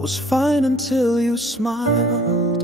was fine until you smiled.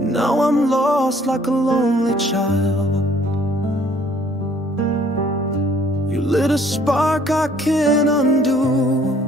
Now I'm lost like a lonely child. You lit a spark I can't undo.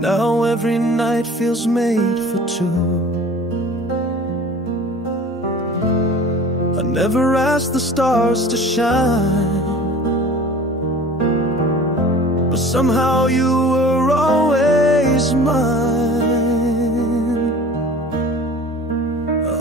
Now every night feels made for two. I never asked the stars to shine, but somehow you were always mine.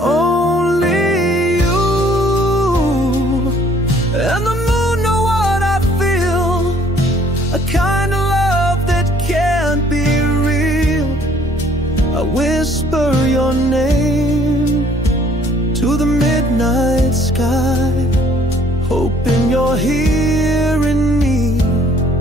Only you and the moon know what I feel, a kind of love that can't be real. I whisper your name to the midnight sky, hoping you're hearing me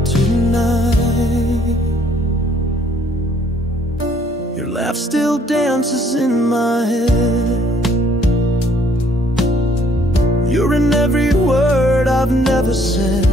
tonight. Your laugh still dances in my head. You're in every word I've never said.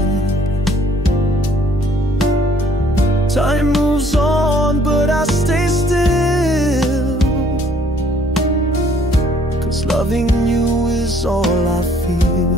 Time moves on, but I stay still, 'cause loving you is all I feel.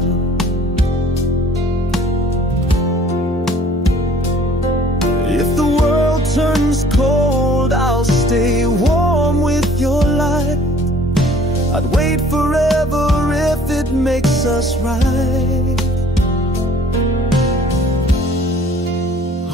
If the world turns cold, I'll stay warm with your light. I'd wait forever if it makes us right.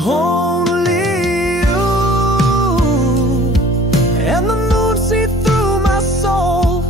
Only you and the moon see through my soul.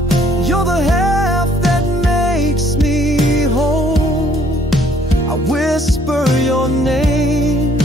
You're the half that makes me whole. I whisper your name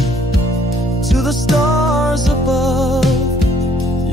to the stars above.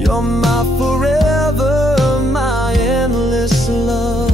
You're my forever, my endless love.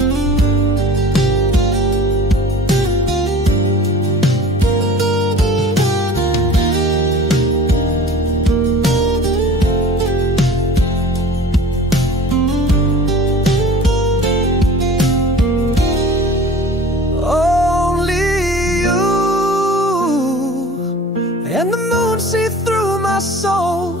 And the moon see through my soul.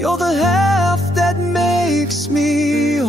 You're the half that makes me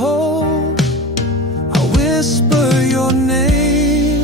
whole. I whisper your name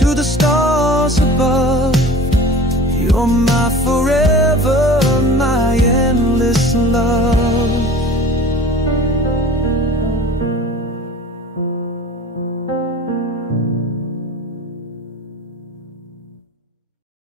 to the stars above. You're my forever, my endless love.